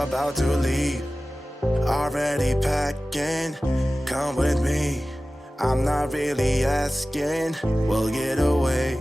about to leave. Already packing, come with me. I'm not really asking. We'll get away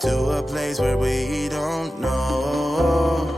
to a place where we don't know.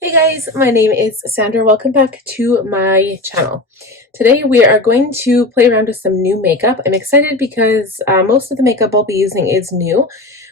Hey guys, my name is Sandra. Welcome back to my channel. Today we are going to play around with some new makeup. I'm excited because most of the makeup I'll be using is new,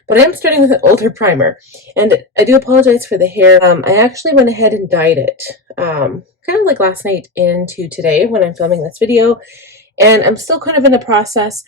but I am starting with an older primer. And I do apologize for the hair. I actually went ahead and dyed it kind of like last night into today when I'm filming this video. And I'm still kind of in the process.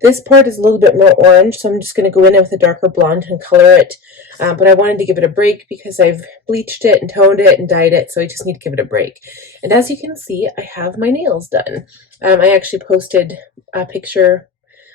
This part is a little bit more orange, so I'm just going to go in with a darker blonde and color it. But I wanted to give it a break because I've bleached it and toned it and dyed it, so I just need to give it a break. And as you can see, I have my nails done. I actually posted a picture.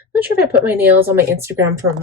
I'm not sure if I put my nails on my Instagram for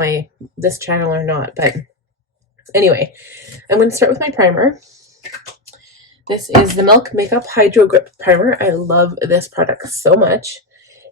this channel or not, but anyway, I'm going to start with my primer. This is the Milk Makeup Hydrogrip Primer. I love this product so much.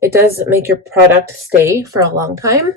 It does make your product stay for a long time.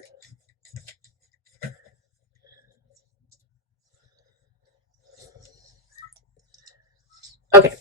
Okay,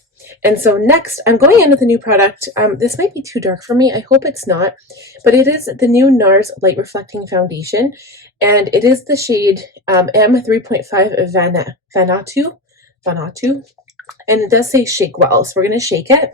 and so next I'm going in with a new product. This might be too dark for me. I hope it's not, but it is the new Nars Light Reflecting Foundation, and it is the shade M3.5 Vanuatu, and it does say shake well, so we're going to shake it.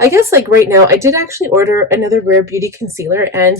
I guess like right now, I did actually order another Rare Beauty concealer and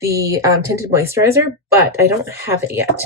the tinted moisturizer, but I don't have it yet.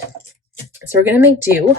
So we're going to make do.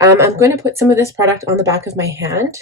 I'm going to put some of this product on the back of my hand.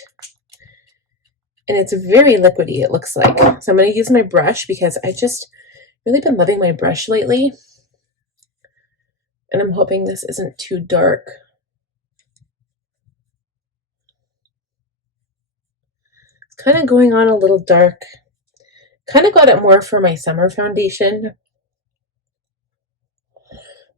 And it's very liquidy, it looks like. So I'm going to use my brush because I just really been loving my brush lately. And I'm hoping this isn't too dark. Kind of going on a little dark. Kind of got it more for my summer foundation.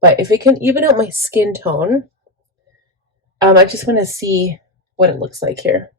But if it can even out my skin tone, I just want to see what it looks like here.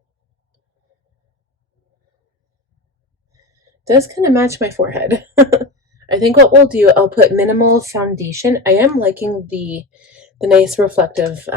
It does kind of match my forehead. I think what we'll do, I'll put minimal foundation. I am liking the nice reflective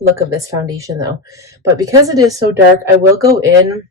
look of this foundation though. But because it is so dark, I will go in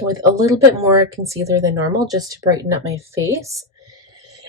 with a little bit more concealer than normal just to brighten up my face.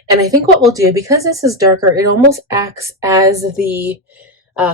And I think what we'll do, because this is darker, it almost acts as the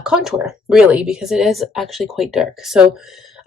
contour, really, because it is actually quite dark. So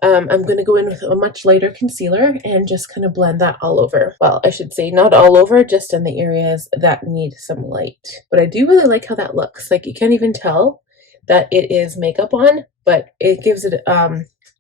I'm going to go in with a much lighter concealer and just kind of blend that all over. Well, I should say not all over, just in the areas that need some light. But I do really like how that looks. Like you can't even tell that it is makeup on, but it gives it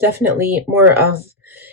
definitely more of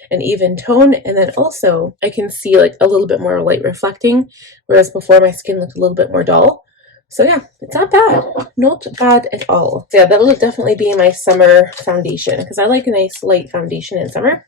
an even tone, and then also I can see like a little bit more light reflecting, whereas before my skin looked a little bit more dull. So yeah, it's not bad. Not bad at all. So yeah, that'll definitely be my summer foundation because I like a nice light foundation in summer.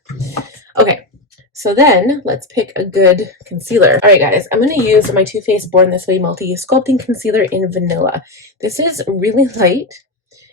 Okay, so then let's pick a good concealer. Alright guys, I'm going to use my Too Faced Born This Way Multi-Use Sculpting Concealer in Vanilla. This is really light,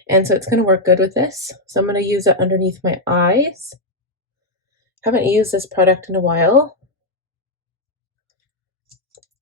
and so it's going to work good with this. So I'm going to use it underneath my eyes. Haven't used this product in a while.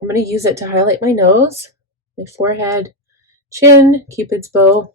I'm going to use it to highlight my nose, my forehead, chin, Cupid's bow.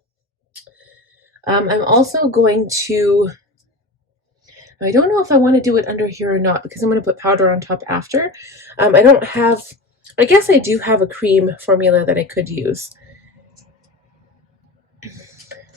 I'm also going to, I don't know if I want to do it under here or not because I'm going to put powder on top after. I don't have, I guess I do have a cream formula that I could use.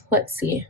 Let's see.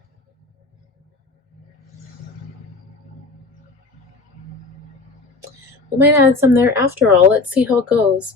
We might add some there after all. Let's see how it goes.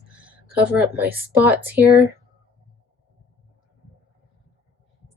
Cover up my spots here.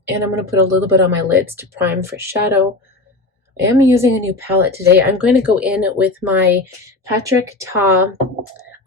And I'm going to put a little bit on my lids to prime for shadow. I am using a new palette today. I'm going to go in with my Patrick Ta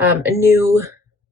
new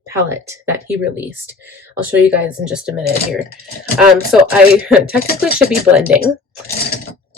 palette that he released. I'll show you guys in just a minute here. So I technically should be blending.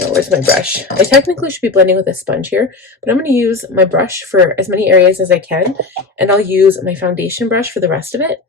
Oh, where's my brush? I technically should be blending with a sponge here, but I'm going to use my brush for as many areas as I can, and I'll use my foundation brush for the rest of it,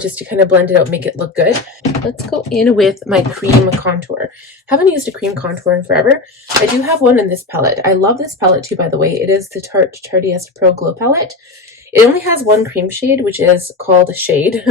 just to kind of blend it out and make it look good. Let's go in with my cream contour. Haven't used a cream contour in forever. I do have one in this palette. I love this palette too, by the way. It is the Tarte Tartiest Pro Glow palette. It only has one cream shade, which is called Shade.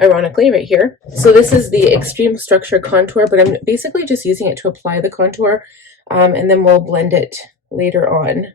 ironically, right here. So this is the Extreme Structure Contour, but I'm basically just using it to apply the contour, and then we'll blend it later on.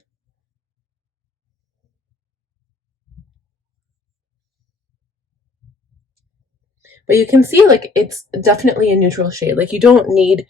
But you can see, like, it's definitely a neutral shade. Like, you don't need,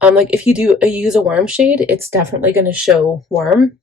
like, if you use a warm shade, it's definitely going to show warm.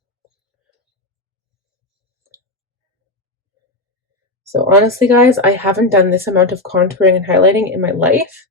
So honestly, guys, I haven't done this amount of contouring and highlighting in my life.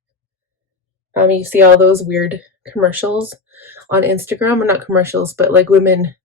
You see all those weird commercials on Instagram, or not commercials, but like women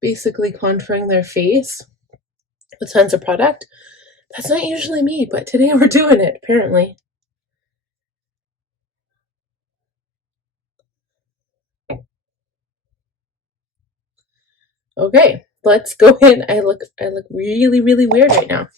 basically contouring their face with tons of product. That's not usually me, but today we're doing it, apparently. Okay, let's go in. I look really, really weird right now.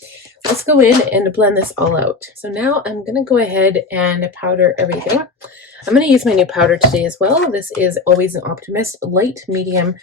Let's go in and blend this all out. So now I'm gonna go ahead and powder everything. I'm gonna use my new powder today as well. This is Always an Optimist Light Medium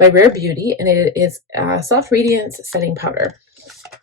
by Rare Beauty, and it is Soft Radiance Setting Powder.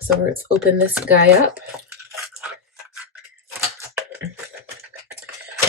So let's open this guy up.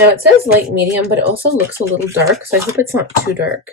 Now it says light medium, but it also looks a little dark, so I hope it's not too dark.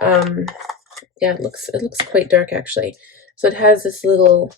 Yeah, it looks quite dark actually. So it has this little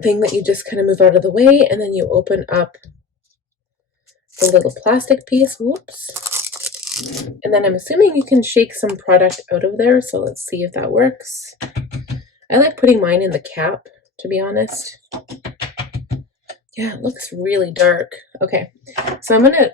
thing that you just kind of move out of the way, and then you open up the little plastic piece. Whoops. And then I'm assuming you can shake some product out of there, so let's see if that works. I like putting mine in the cap, to be honest. Yeah, it looks really dark. Okay, so I'm gonna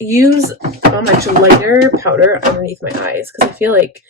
use a much lighter powder underneath my eyes because I feel like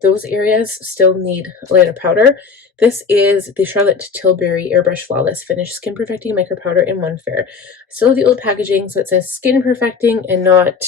those areas still need lighter powder. This is the Charlotte Tilbury Airbrush Flawless Finish Skin Perfecting Micropowder in One Fair. I still have the old packaging, so it says Skin Perfecting and not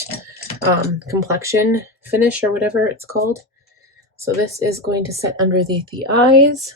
Complexion Finish or whatever it's called. So this is going to set underneath the eyes.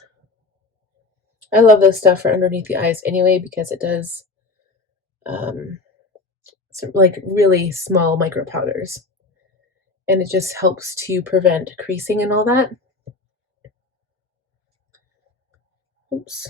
I love this stuff for underneath the eyes anyway because it does like really small micro powders, and it just helps to prevent creasing and all that. Oops.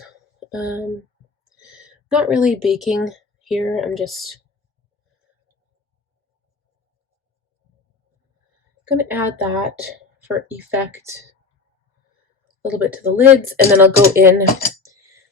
Not really baking here. I'm just gonna add that for effect a little bit to the lids, and then I'll go in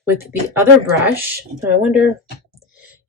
with the other brush. Now I wonder,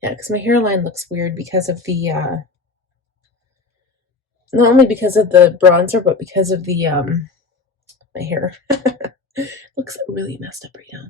yeah, because my hairline looks weird because of the not only because of the bronzer, but because of the my hair. Looks really messed up right now.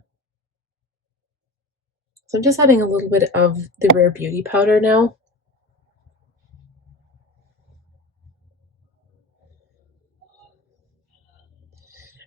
So I'm just adding a little bit of the Rare Beauty powder now.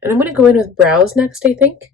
And I'm going to go in with brows next, I think.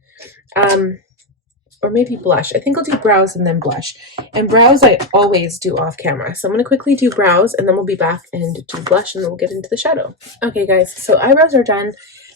Or maybe blush. I think I'll do brows and then blush. And brows I always do off camera. So I'm going to quickly do brows, and then we'll be back and do blush, and then we'll get into the shadow. Okay guys, so eyebrows are done.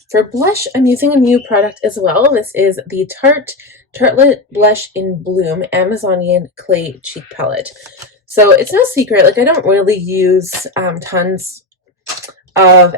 For blush, I'm using a new product as well. This is the Tartelette Blush in Bloom Amazonian Clay Cheek Palette. So it's no secret, like I don't really use tons of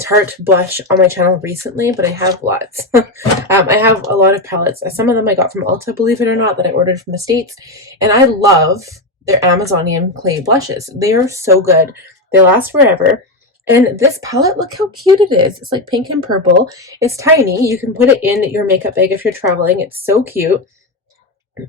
Tarte blush on my channel recently, but I have lots. I have a lot of palettes. Some of them I got from Ulta, believe it or not, that I ordered from the States. And I love their Amazonian clay blushes. They are so good. They last forever. And this palette, look how cute it is. It's like pink and purple. It's tiny. You can put it in your makeup bag if you're traveling. It's so cute.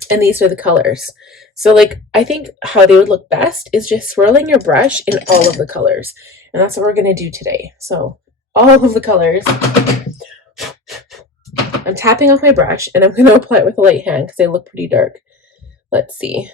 And these are the colors. So like, I think how they would look best is just swirling your brush in all of the colors. And that's what we're going to do today. So all of the colors. I'm tapping off my brush, and I'm going to apply it with a light hand because they look pretty dark. Let's see.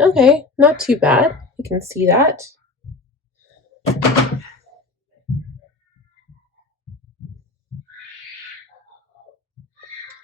Okay, not too bad. You can see that.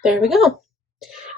There we go.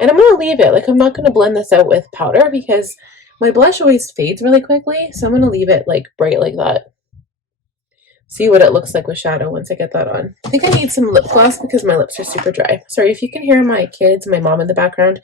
And I'm going to leave it. Like, I'm not going to blend this out with powder because my blush always fades really quickly. So I'm going to leave it like bright like that. See what it looks like with shadow once I get that on. I think I need some lip gloss because my lips are super dry. Sorry if you can hear my kids, my mom in the background.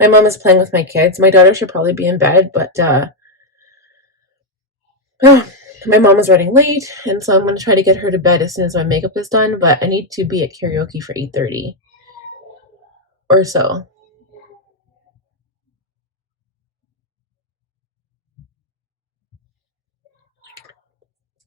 My mom is playing with my kids. My daughter should probably be in bed, but my mom is running late, and so I'm going to try to get her to bed as soon as my makeup is done, but I need to be at karaoke for 8:30. or so.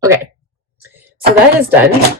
Okay, so that is done.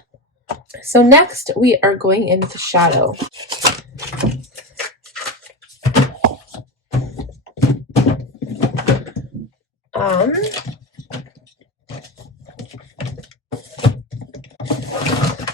So next we are going into shadow.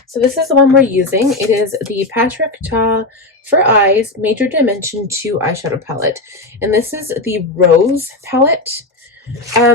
So this is the one we're using. It is the Tarte for Eyes Major Dimension 2 eyeshadow palette. And this is the Rose palette. I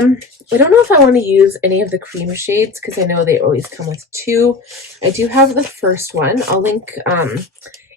don't know if I want to use any of the cream shades because I know they always come with two. I do have the first one. I'll link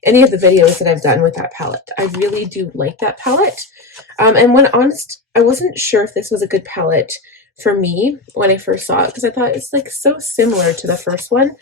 any of the videos that I've done with that palette. I really do like that palette. And when honest, I wasn't sure if this was a good palette for me when I first saw it because I thought it's like so similar to the first one.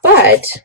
But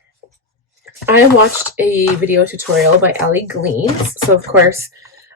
I watched a video tutorial by Allie Gleans. So of course,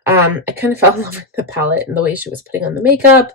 I kind of fell in love with the palette and the way she was putting on the makeup.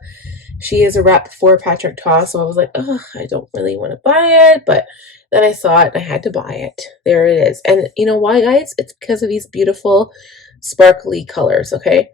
She is a rep for Tarte, so I was like, oh, I don't really want to buy it. But then I saw it and I had to buy it. There it is. And you know why, guys? It's because of these beautiful sparkly colors, okay?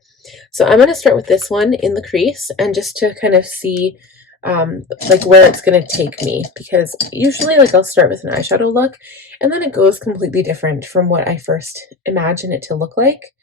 So I'm going to start with this one in the crease and just to kind of see like where it's going to take me, because usually like I'll start with an eyeshadow look and then it goes completely different from what I first imagine it to look like.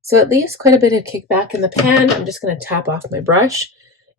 So it leaves quite a bit of kickback in the pan. I'm just going to tap off my brush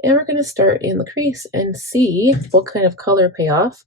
and we're going to start in the crease and see what kind of color payoff.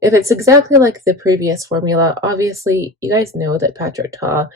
If it's exactly like the previous formula, obviously you guys know that Tarte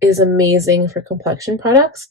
is amazing for complexion products.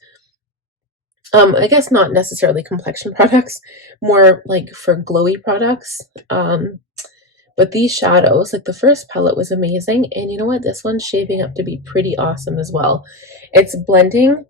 I guess not necessarily complexion products, more like for glowy products. But these shadows, like the first palette was amazing, and you know what? This one's shaping up to be pretty awesome as well. It's blending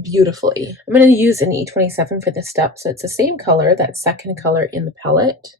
beautifully. I'm going to use an E27 for this step, so it's the same color, that second color in the palette.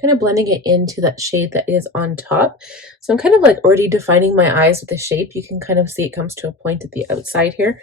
Kind of blending it into that shade that is on top. So I'm kind of like already defining my eyes with the shape. You can kind of see it comes to a point at the outside here.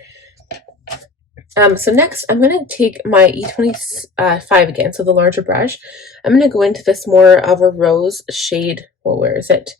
So next I'm going to take my E25 again, so the larger brush. I'm going to go into this more of a rose shade. Well, where is it?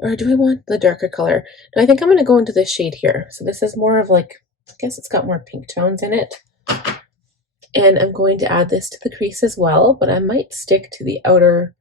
Or do I want the darker color? No, I think I'm going to go into this shade here. So this is more of like, I guess it's got more pink tones in it. And I'm going to add this to the crease as well, but I might stick to the outer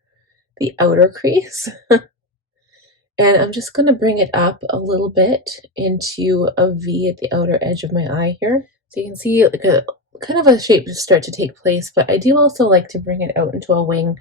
crease. And I'm just going to bring it up a little bit into a V at the outer edge of my eye here. So you can see like a kind of a shape to start to take place, but I do also like to bring it out into a wing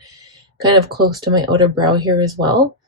kind of close to my outer brow here as well.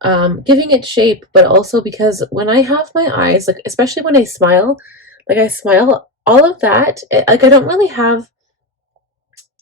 Giving it shape, but also because when I have my eyes, like especially when I smile, like I smile, all of that, like I don't really have,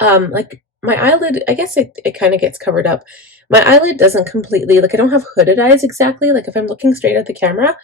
like my eyelid, I guess it kind of gets covered up. My eyelid doesn't completely, like I don't have hooded eyes exactly. Like if I'm looking straight at the camera,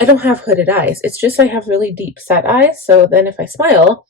I don't have hooded eyes. It's just I have really deep set eyes. So then if I smile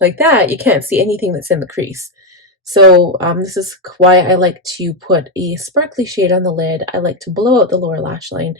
like that, you can't see anything that's in the crease. So this is why I like to put a sparkly shade on the lid. I like to blow out the lower lash line,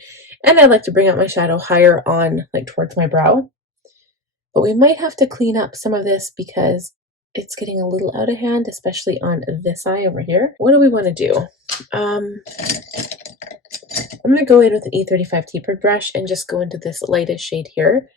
and I like to bring out my shadow higher on, like towards my brow. But we might have to clean up some of this because it's getting a little out of hand, especially on this eye over here. What do we want to do? I'm going to go in with an E35 tapered brush and just go into this lightest shade here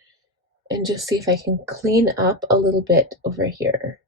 and just see if I can clean up a little bit over here.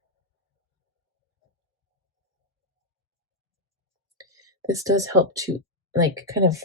This does help to like kind of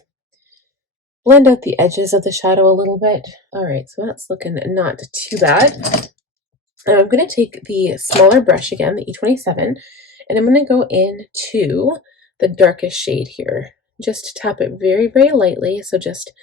blend out the edges of the shadow a little bit. All right, so that's looking not too bad. I'm going to take the smaller brush again, the E27, and I'm going to go into the darkest shade here. Just tap it very, very lightly, so just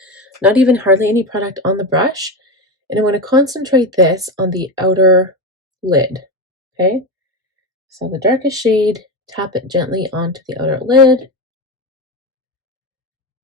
not even hardly any product on the brush. And I'm going to concentrate this on the outer lid, okay? So the darkest shade, tap it gently onto the outer lid,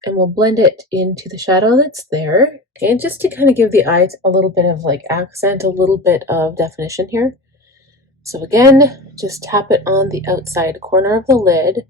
and we'll blend it into the shadow that's there. Okay, just to kind of give the eyes a little bit of like accent, a little bit of definition here. So again, just tap it on the outside corner of the lid,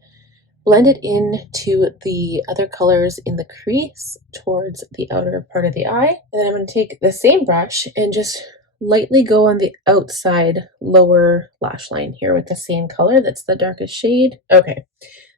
blend it into the other colors in the crease towards the outer part of the eye. And then I'm going to take the same brush and just lightly go on the outside lower lash line here with the same color. That's the darkest shade. Okay,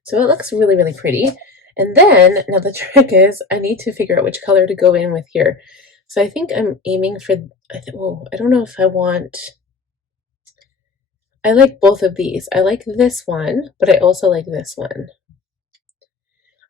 so it looks really, really pretty. And then, now the trick is I need to figure out which color to go in with here. So I think I'm aiming for, well, I don't know if I want, I like both of these. I like this one, but I also like this one.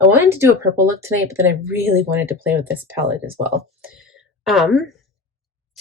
I wanted to do a purple look tonight, but then I really wanted to play with this palette as well.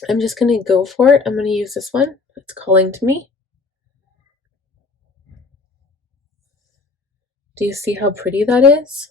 I'm just going to go for it. I'm going to use this one. It's calling to me. Do you see how pretty that is?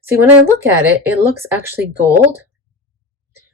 See, when I look at it, it looks actually gold.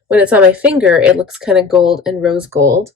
When it's on my finger, it looks kind of gold and rose gold.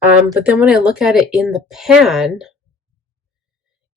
But then when I look at it in the pan,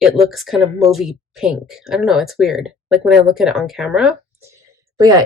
it looks kind of mauvey pink. I don't know, it's weird. Like when I look at it on camera. But yeah,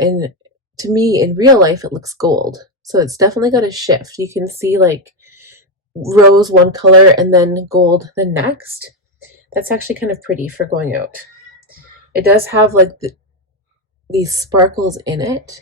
to me, in real life, it looks gold. So it's definitely got a shift. You can see like rose one color and then gold the next. That's actually kind of pretty for going out. It does have like these sparkles in it.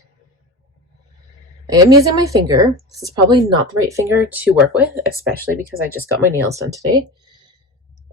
I am using my finger. This is probably not the right finger to work with, especially because I just got my nails done today.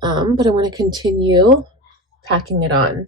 But I'm going to continue packing it on.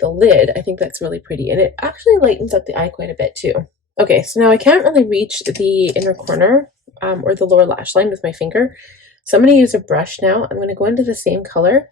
The lid, I think that's really pretty, and it actually lightens up the eye quite a bit too. Okay, so now I can't really reach the inner corner or the lower lash line with my finger, so I'm going to use a brush now. I'm going to go into the same color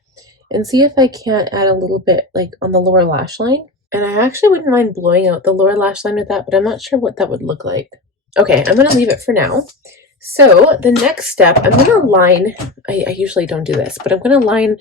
and see if I can't add a little bit like on the lower lash line. And I actually wouldn't mind blowing out the lower lash line with that, but I'm not sure what that would look like. Okay, I'm going to leave it for now. So the next step, I'm going to line, I usually don't do this, but I'm going to line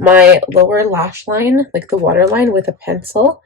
my lower lash line, like the waterline, with a pencil.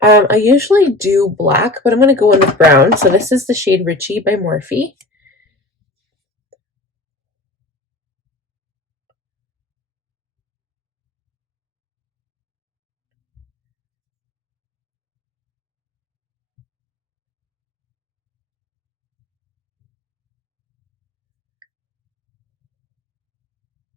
I usually do black, but I'm going to go in with brown. So this is the shade Richie by Morphe.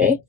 Okay.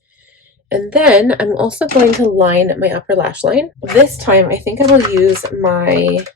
And then I'm also going to line my upper lash line. This time, I think I will use my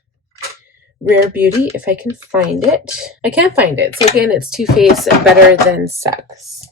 Rare Beauty if I can find it. I can't find it. So again, it's Too Faced Better Than Sex.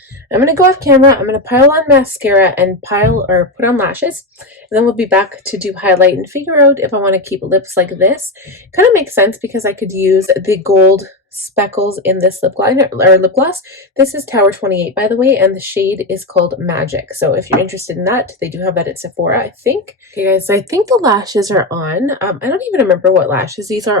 I'm going to go off camera. I'm going to pile on mascara and put on lashes. And then we'll be back to do highlight and figure out if I want to keep lips like this. Kind of makes sense because I could use the gold speckles in this lip liner or lip gloss. This is Tower 28, by the way, and the shade is called Magic. So if you're interested in that, they do have that at Sephora, I think. Okay, guys, so I think the lashes are on. I don't even remember what lashes these are,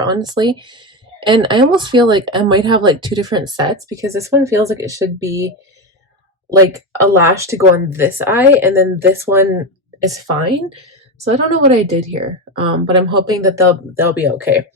honestly. And I almost feel like I might have like two different sets because this one feels like it should be like a lash to go on this eye, and then this one is fine. So I don't know what I did here, but I'm hoping that they'll be okay.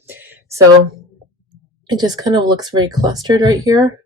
So it just kind of looks very clustered right here.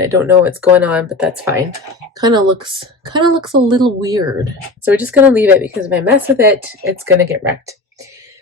I don't know what's going on, but that's fine. Kind of looks a little weird. So we're just gonna leave it because if I mess with it, it's gonna get wrecked.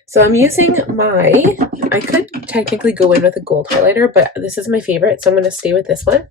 So I'm using I could technically go in with a gold highlighter, but this is my favorite, so I'm gonna stay with this one.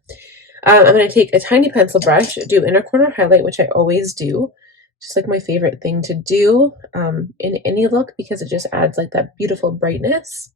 I'm going to take a tiny pencil brush, do inner corner highlight, which I always do. Just like my favorite thing to do in any look because it just adds like that beautiful brightness.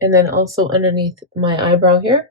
And then also underneath my eyebrow here.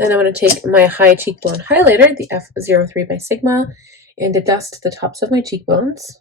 And I'm going to take my high cheekbone highlighter, the F03 by Sigma, and to dust the tops of my cheekbones.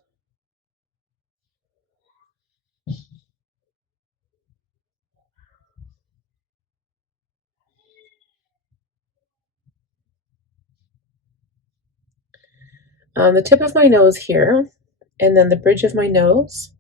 On the tip of my nose here, and then the bridge of my nose.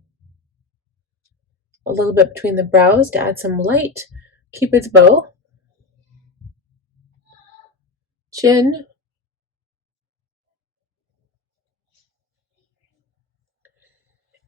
A little bit between the brows to add some light. Cupid's bow. Chin.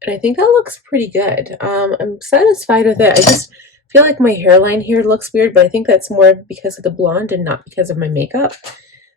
And I think that looks pretty good. I'm satisfied with it. I just feel like my hairline here looks weird, but I think that's more because of the blonde and not because of my makeup.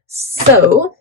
So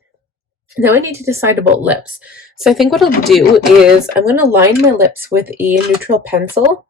now I need to decide about lips. So I think what I'll do is I'm going to line my lips with a neutral pencil.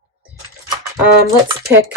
Let's pick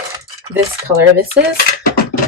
this color. This is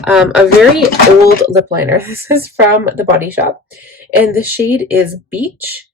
a very old lip liner. This is from the Body Shop, and the shade is Beech,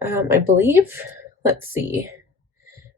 I believe. Let's see.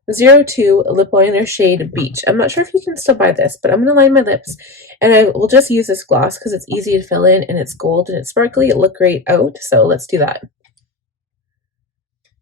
02 lip liner shade Beech. I'm not sure if you can still buy this, but I'm going to line my lips, and I will just use this gloss because it's easy to fill in, and it's gold, and it's sparkly. It look great out, so let's do that.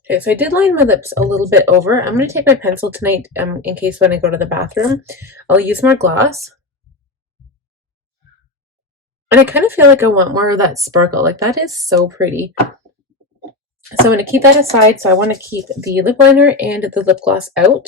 Okay, so I did line my lips a little bit over. I'm going to take my pencil tonight in case when I go to the bathroom, I'll use more gloss. And I kind of feel like I want more of that sparkle. Like, that is so pretty. So I'm going to keep that aside. So I want to keep the lip liner and the lip gloss out.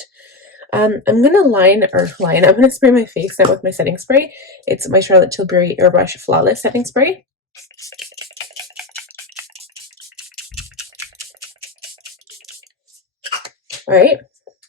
I'm going to I'm going to spray my face now with my setting spray. It's my Charlotte Tilbury Airbrush Flawless Setting Spray. All right.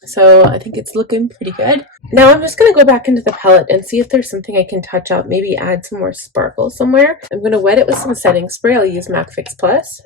So I think it's looking pretty good. Now I'm just going to go back into the palette and see if there's something I can touch up. Maybe add some more sparkle somewhere. I'm going to wet it with some setting spray. I'll use MAC Fix Plus.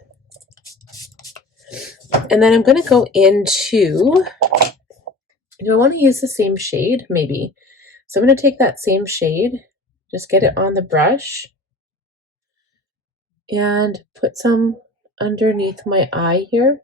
And then I'm going to go into, do I want to use the same shade? Maybe. So I'm going to take that same shade, just get it on the brush, and put some underneath my eye here.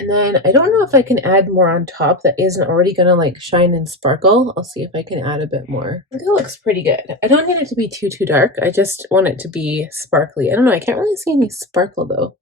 And then I don't know if I can add more on top that isn't already gonna like shine and sparkle. I'll see if I can add a bit more. I think it looks pretty good. I don't need it to be too dark. I just want it to be sparkly. I don't know, I can't really see any sparkle though.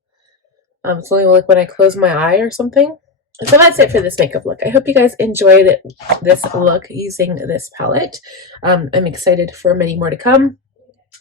It's only like when I close my eye or something. So that's it for this makeup look. I hope you guys enjoyed this look using this palette. I'm excited for many more to come.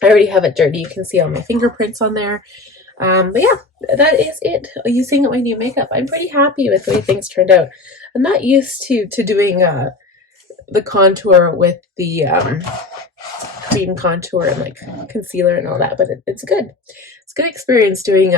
I already have it dirty. You can see all my fingerprints on there. But yeah, that is it using my new makeup. I'm pretty happy with the way things turned out. I'm not used to doing the contour with the cream contour and like concealer and all that, but it's good. It's a good experience doing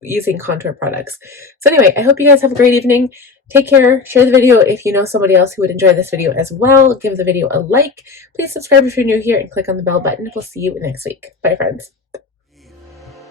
using contour products. So anyway, I hope you guys have a great evening. Take care. Share the video if you know somebody else who would enjoy this video as well. Give the video a like. Please subscribe if you're new here and click on the bell button. We'll see you next week. Bye, friends.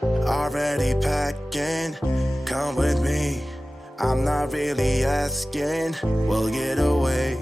Already packing, come with me. I'm not really asking. We'll get away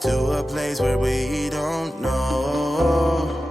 to a place where we don't know.